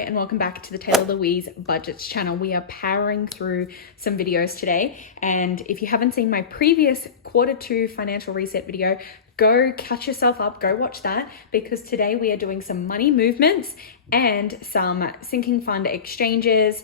and welcome back to the Taylah Louise Budgets channel. We are powering through some videos today, and if you haven't seen my previous Q2 financial reset video, go catch yourself up, go watch that, because today we are doing some money movements and some sinking fund exchanges,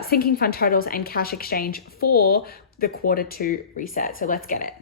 sinking fund totals and cash exchange for the Q2 reset. So let's get it.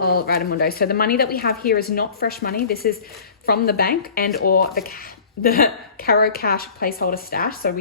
All right, Amundo. So the money that we have here is not fresh money. This is from the bank and or the Caro Cash placeholder stash. So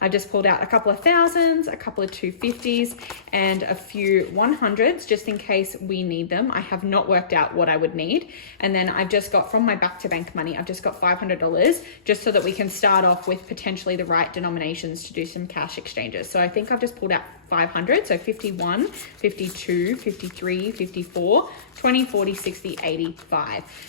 I just pulled out a couple of thousands, a couple of 250s, and a few 100s just in case we need them. I have not worked out what I would need. And then I've just got from my back to bank money, I've just got $500 just so that we can start off with potentially the right denominations to do some cash exchanges. So I think I've just pulled out 500. So 51, 52, 53, 54, 20, 40, 60, 85.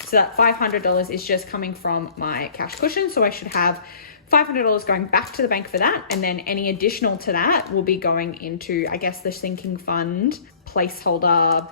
So that $500 is just coming from my cash cushion. So I should have $500 going back to the bank for that. And then any additional to that will be going into, I guess, the sinking fund placeholder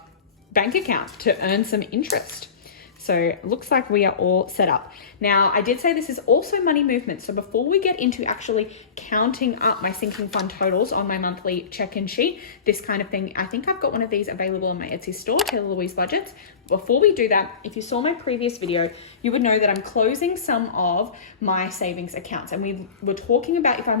bank account to earn some interest. So it looks like we are all set up. Now, I did say this is also money movement. So before we get into actually counting up my sinking fund totals on my monthly check-in sheet, this kind of thing, I think I've got one of these available on my Etsy store, Taylah Louise Budgets. Before we do that, if you saw my previous video, you would know that I'm closing some of my savings accounts. And we were talking about if I'm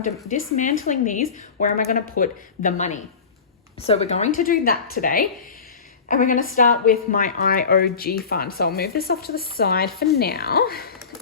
dismantling these, where am I going to put the money? So we're going to do that today. And we're going to start with my IOG fund. So I'll move this off to the side for now.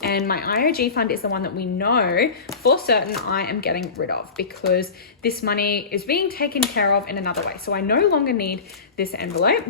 And my IOG fund is the one that we know for certain I am getting rid of because this money is being taken care of in another way. So I no longer need this envelope.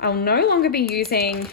I'll no longer be using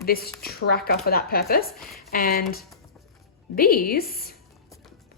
this tracker for that purpose. And these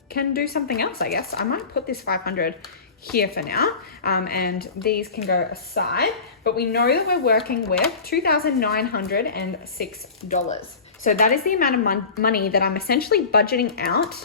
can do something else, I guess. I might put this 500 here for now, and these can go aside, but we know that we're working with $2,906. So that is the amount of money that I'm essentially budgeting out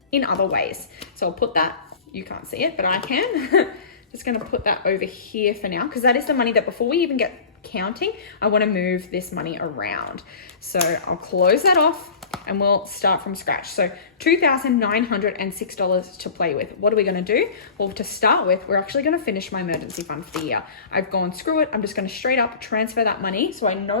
in other ways. So I'll put that, you can't see it, but I can. Just gonna put that over here for now, because that is the money that before we even get counting, I wanna move this money around. So I'll close that off and we'll start from scratch. So $2,906 to play with. What are we gonna do? Well, to start with, we're actually gonna finish my emergency fund for the year. I've gone, screw it, I'm just gonna straight up transfer that money so I no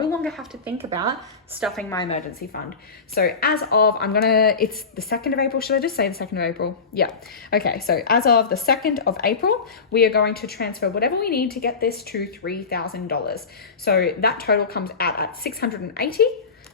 longer have to think about stuffing my emergency fund. So as of, it's the 2nd of April, should I just say the 2nd of April? Yeah, okay, so as of the 2nd of April, we are going to transfer whatever we need to get this to $3,000. So that total comes out at $680.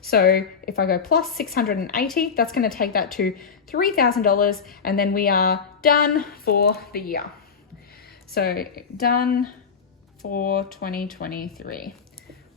So if I go plus 680, that's going to take that to $3,000, and then we are done for the year. So done for 2023.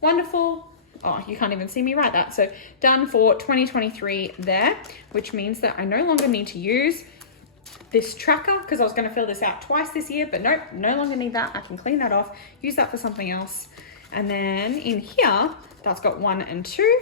Wonderful. Oh, you can't even see me write that. So done for 2023 there, which means that I no longer need to use this tracker because I was going to fill this out twice this year, but nope, no longer need that. I can clean that off, use that for something else. And then in here, that's got 1 and 2.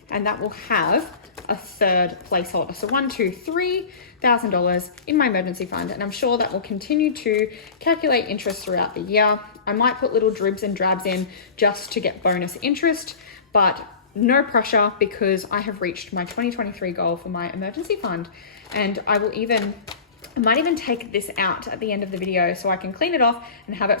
And that will have a third placeholder. So $3,000 in my emergency fund. And I'm sure that will continue to calculate interest throughout the year. I might put little dribs and drabs in just to get bonus interest, but no pressure because I have reached my 2023 goal for my emergency fund. And I might even take this out at the end of the video so I can clean it off and have it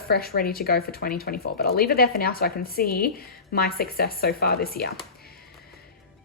fresh, ready to go for 2024. But I'll leave it there for now so I can see my success so far this year.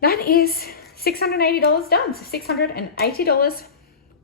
That is $680 done. So $680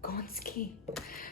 gone ski.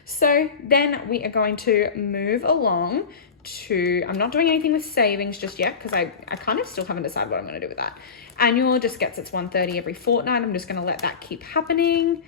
So then we are going to move along to, I'm not doing anything with savings just yet because I kind of still haven't decided what I'm going to do with that. Annual just gets its 130 every fortnight. I'm just going to let that keep happening.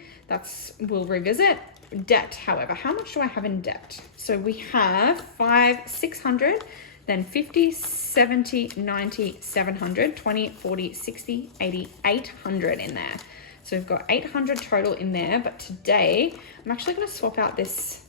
We'll revisit. Debt, however, how much do I have in debt? So we have 600, then 50, 70, 90, 700, 20, 40, 60, 80, 800 in there. So we've got 800 total in there, but today I'm actually going to swap out this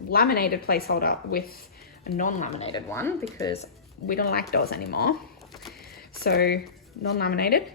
laminated placeholder with a non-laminated one because we don't like those anymore. So non-laminated.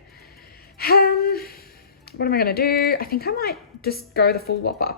What am I going to do? I think I might just go the full whopper,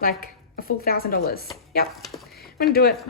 like a full $1,000. Yep, I'm going to do it.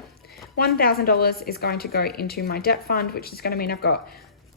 $1,000 is going to go into my debt fund, which is going to mean I've got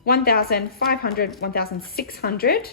1,500, 1,600,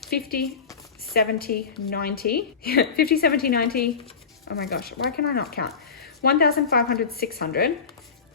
50, 70, 90, 50, 70, 90. Oh my gosh, why can I not count? 1,500, 600,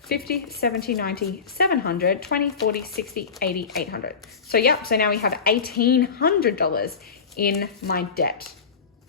50, 70, 90, 700, 20, 40, 60, 80, 800. So yep, so now we have $1,800 in my debt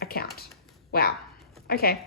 account. Wow. Okay,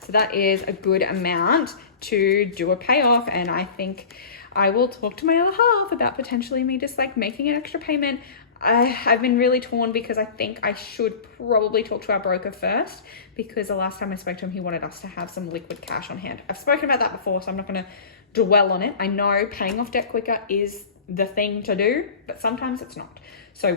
so that is a good amount to do a payoff, and I think I will talk to my other half about potentially me just like making an extra payment. I've been really torn because I think I should probably talk to our broker first, because the last time I spoke to him, he wanted us to have some liquid cash on hand. I've spoken about that before, so I'm not going to dwell on it. I know paying off debt quicker is the thing to do, but sometimes it's not. So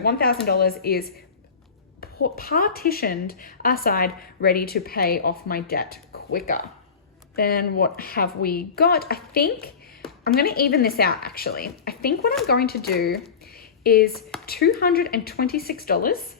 $1,000 is partitioned aside, ready to pay off my debt quicker. Then what have we got? I think I'm going to even this out actually. I think what I'm going to do is $226.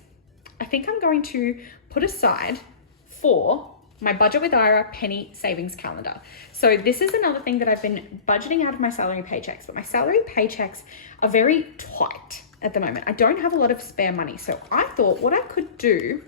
I think I'm going to put aside for my Budget with Ira penny savings calendar. So this is another thing that I've been budgeting out of my salary paychecks, but my salary paychecks are very tight at the moment. I don't have a lot of spare money. So I thought what I could do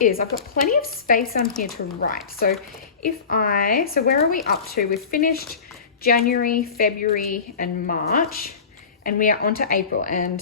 is I've got plenty of space on here to write. So so where are we up to? We've finished January, February, and March, and we are on to April, and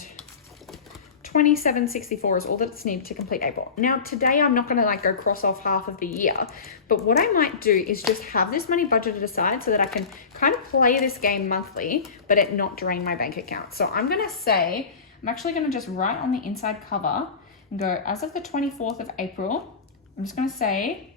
2764 is all that's needed to complete April. Now today I'm not going to like go cross off half of the year, but what I might do is just have this money budgeted aside so that I can kind of play this game monthly, but it not drain my bank account. So I'm going to say, I'm actually going to just write on the inside cover and go, as of the 24th of April, I'm just going to say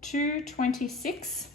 226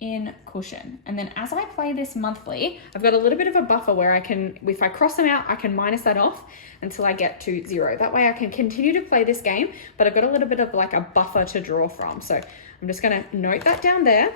in cushion. And then as I play this monthly, I've got a little bit of a buffer where I can, if I cross them out, I can minus that off until I get to 0. That way I can continue to play this game, but I've got a little bit of like a buffer to draw from. So I'm just gonna note that down there.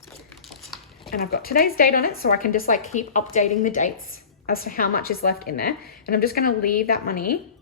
And I've got today's date on it, so I can just like keep updating the dates as to how much is left in there. And I'm just gonna leave that money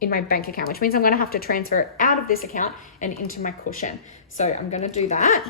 in my bank account, which means I'm gonna have to transfer it out of this account and into my cushion. So I'm gonna do that,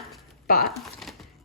but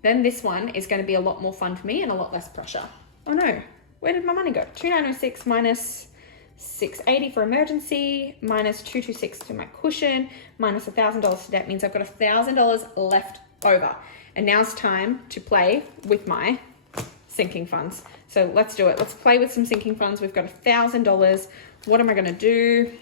then this one is going to be a lot more fun for me and a lot less pressure. Oh no, where did my money go? 2906 minus 680 for emergency, minus 226 to my cushion, minus $1,000 to debt means I've got $1,000 left over. And now it's time to play with my sinking funds. So let's do it. Let's play with some sinking funds. We've got $1,000. What am I going to do?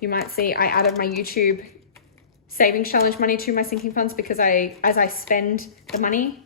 You might see I added my YouTube savings challenge money to my sinking funds because as I spend the money,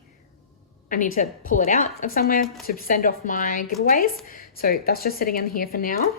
I need to pull it out of somewhere to send off my giveaways. So that's just sitting in here for now.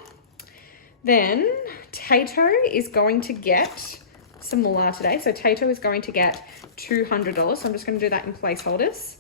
Then Tato is going to get some moolah today. So Tato is going to get $200. So I'm just going to do that in placeholders.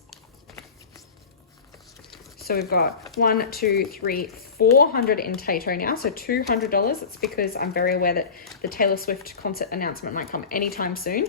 So we've got 1, 2, 3, 400 in Tato now. So $200. It's because I'm very aware that the Taylor Swift concert announcement might come anytime soon.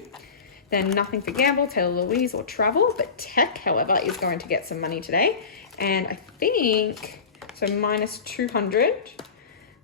Then nothing for gamble, Taylah Louise, or travel. But tech, however, is going to get some money today. And I think, so minus 200.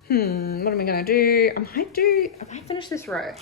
What am I going to do? I might finish this row.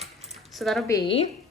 So that'll be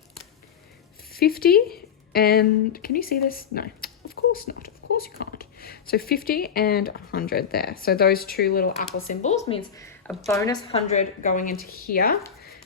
50. And can you see this? No, of course not. Of course you can't. So 50 and 100 there. So those two little apple symbols means a bonus 100 going into here.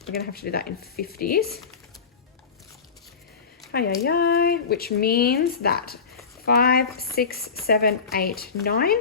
We're going to have to do that in 50s. Which means that 5, 6, 7, 8, 9,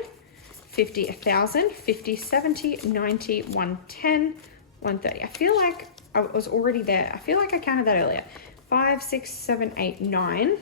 50, 1,000, 50, 70, 90, 110, 130. I feel like I was already there. I feel like I counted that earlier. 5, 6, 7, 8, 9.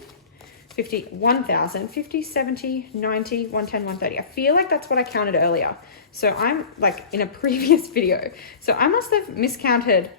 50, 1,000, 50, 70, 90, 110, 130. I feel like that's what I counted earlier. So I'm like in a previous video. So I must have miscounted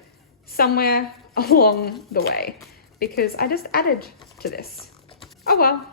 somewhere along the way because I just added to this. Oh, well.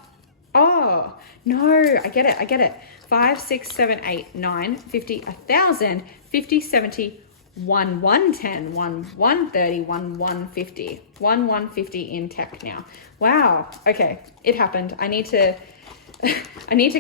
Oh, no, I get it. 5, 6, 7, 8, 9, 50, 1,000, 50, 70, 1, 110, 1, 130, 1, 150, 1, 150 in tech now. Wow. Okay. It happened. I need to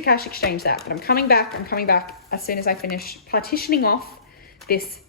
cash exchange that, but I'm coming back as soon as I finish partitioning off this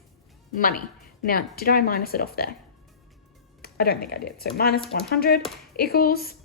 money. Now, did I minus it off there? I don't think I did. So minus 100 equals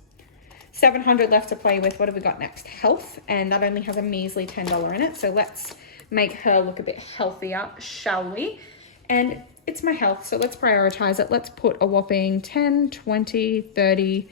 700 left to play with. What have we got next? Health. And that only has a measly $10 in it. So let's make her look a bit healthier, shall we? And it's my health, so let's prioritize it. Let's put a whopping 10, 20, 30,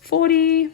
40,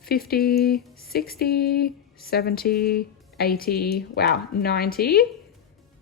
50, 60, 70, 80, wow, 90,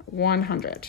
100.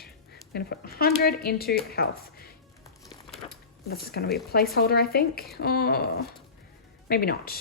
I'm gonna put 100 into health. This is gonna be a placeholder, I think. Oh, maybe not.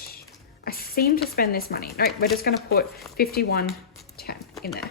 I seem to spend this money. No, we're just gonna put 51.10 in there.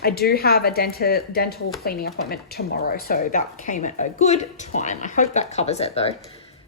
I do have a dental cleaning appointment tomorrow, so that came at a good time. I hope that covers it though.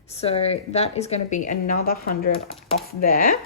So that is going to be another 100 off there.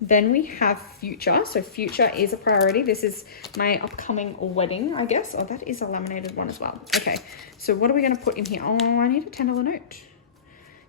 Then we have future. So future is a priority. This is my upcoming wedding, I guess. Oh, that is a laminated one as well. Okay, so what are we going to put in here? Oh, I need a $10 note.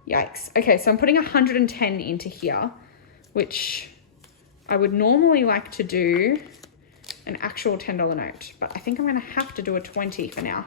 Yikes. Okay, so I'm putting 110 into here, which I would normally like to do an actual $10 note, but I think I'm going to have to do a 20 for now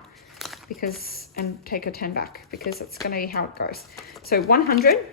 and take a 10 back because it's going to be how it goes. So 100.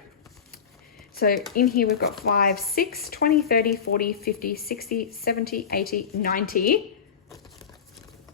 So in here we've got 5, 6, 20, 30, 40, 50, 60, 70, 80, 90.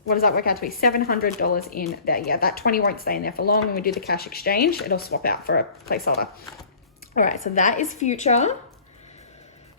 What does that work out to be? $700 in there. Yeah, that 20 won't stay in there for long. When we do the cash exchange, it'll swap out for a placeholder. All right, so that is future.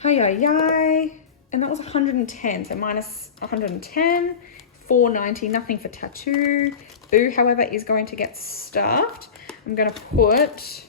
Hi. And that was 110, so minus 110, 490, nothing for tattoo. Boo, however, is going to get stuffed. I'm going to put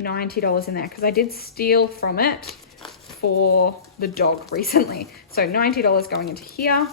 $90 in there because I did steal from it for the dog recently. So $90 going into here.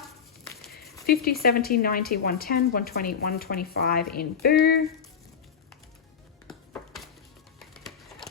50, 70, 90, 110, 120, 125 in Boo.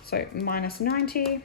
So minus 90.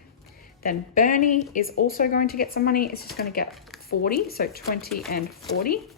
Then Bernie is also going to get some money. It's just going to get 40, so 20 and 40.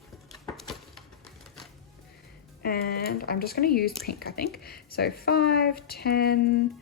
And I'm just going to use pink, I think. So 5, 10,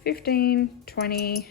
15, 20,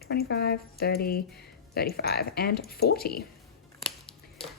25, 30, 35, and 40.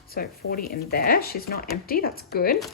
So 40 in there. She's not empty. That's good.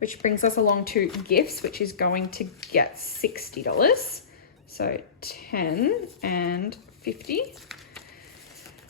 Which brings us along to gifts, which is going to get $60. So 10 and 50.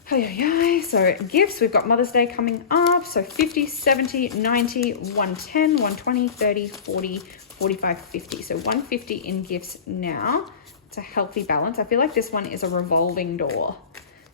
So gifts, we've got Mother's Day coming up. So 50, 70, 90, 110, 120, 30, 40, 45, 50. So 150 in gifts now. It's a healthy balance. I feel like this one is a revolving door.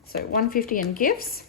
So 150 in gifts.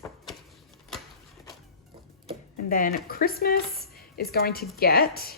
And then Christmas is going to get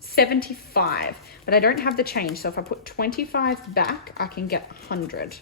75, but I don't have the change. So if I put 25 back, I can get 100.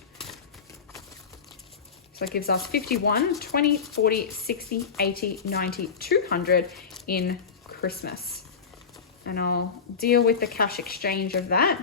So it gives us 51, 20, 40, 60, 80, 90, 200 in Christmas. And I'll deal with the cash exchange of that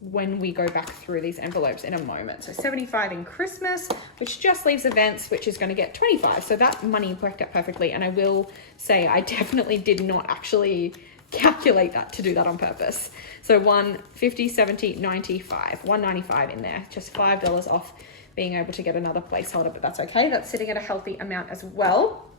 when we go back through these envelopes in a moment. So 75 in Christmas, which just leaves events, which is going to get 25. So that money worked out perfectly. And I will say I definitely did not actually calculate that to do that on purpose. So 150, 70, 95, 195 in there, just $5 off being able to get another placeholder, but that's okay. That's sitting at a healthy amount as well.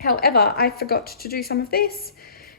However, I forgot to do some of this.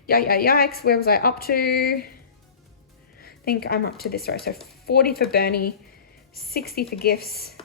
Yikes, where was I up to? I think I'm up to this row. So 40 for Bernie, 60 for gifts,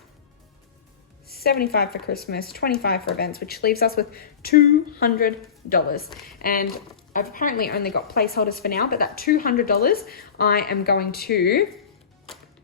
75 for Christmas, 25 for events, which leaves us with $200. And I've apparently only got placeholders for now, but that $200 I am going to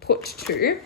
put to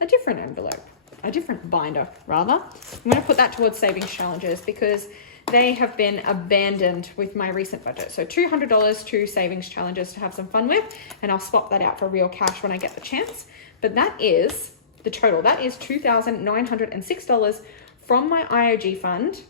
a different envelope, a different binder rather. I'm going to put that towards savings challenges because they have been abandoned with my recent budget. So $200 to savings challenges to have some fun with, and I'll swap that out for real cash when I get the chance. But that is the total. That is $2,906 from my IOG fund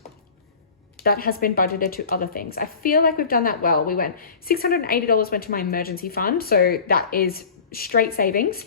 that has been budgeted to other things. I feel like we've done that well. We went $680 went to my emergency fund, so that is straight savings.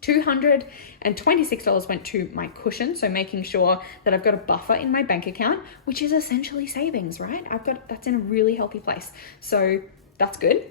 $226 went to my cushion, so making sure that I've got a buffer in my bank account, which is essentially savings, right? That's in a really healthy place, so that's good.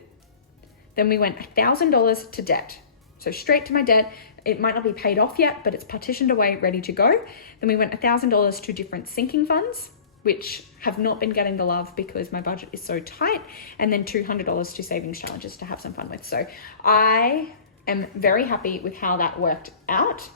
Then we went $1,000 to debt, so straight to my debt. It might not be paid off yet, but it's partitioned away, ready to go. Then we went $1,000 to different sinking funds, which have not been getting the love because my budget is so tight, and then $200 to savings challenges to have some fun with. So I am very happy with how that worked out.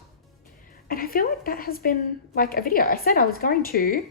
And I feel like that has been like a video. I said I was going to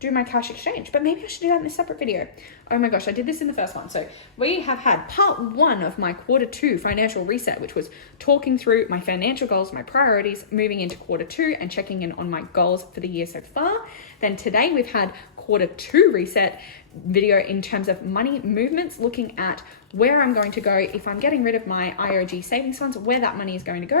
do my cash exchange, but maybe I should do that in a separate video. Oh my gosh, I did this in the first one. So we have had part 1 of my quarter 2 financial reset, which was talking through my financial goals, my priorities, moving into quarter 2 and checking in on my goals for the year so far. Then today we've had quarter 2 reset video in terms of money movements, looking at where I'm going to go if I'm getting rid of my IOG savings funds, where that money is going to go.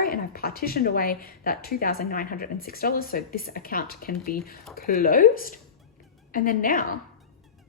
And I've partitioned away that $2,906. So this account can be closed. And then now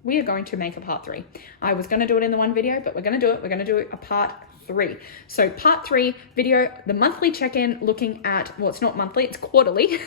we are going to make a part 3. I was going to do it in the one video, but we're going to do it. We're going to do a part 3. So part 3 video, the monthly check-in, looking at, well, it's not monthly, it's quarterly,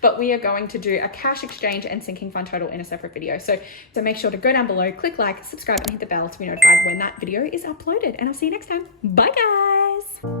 but we are going to do a cash exchange and sinking fund total in a separate video. So make sure to go down below, click like, subscribe, and hit the bell to be notified when that video is uploaded. And I'll see you next time. Bye, guys.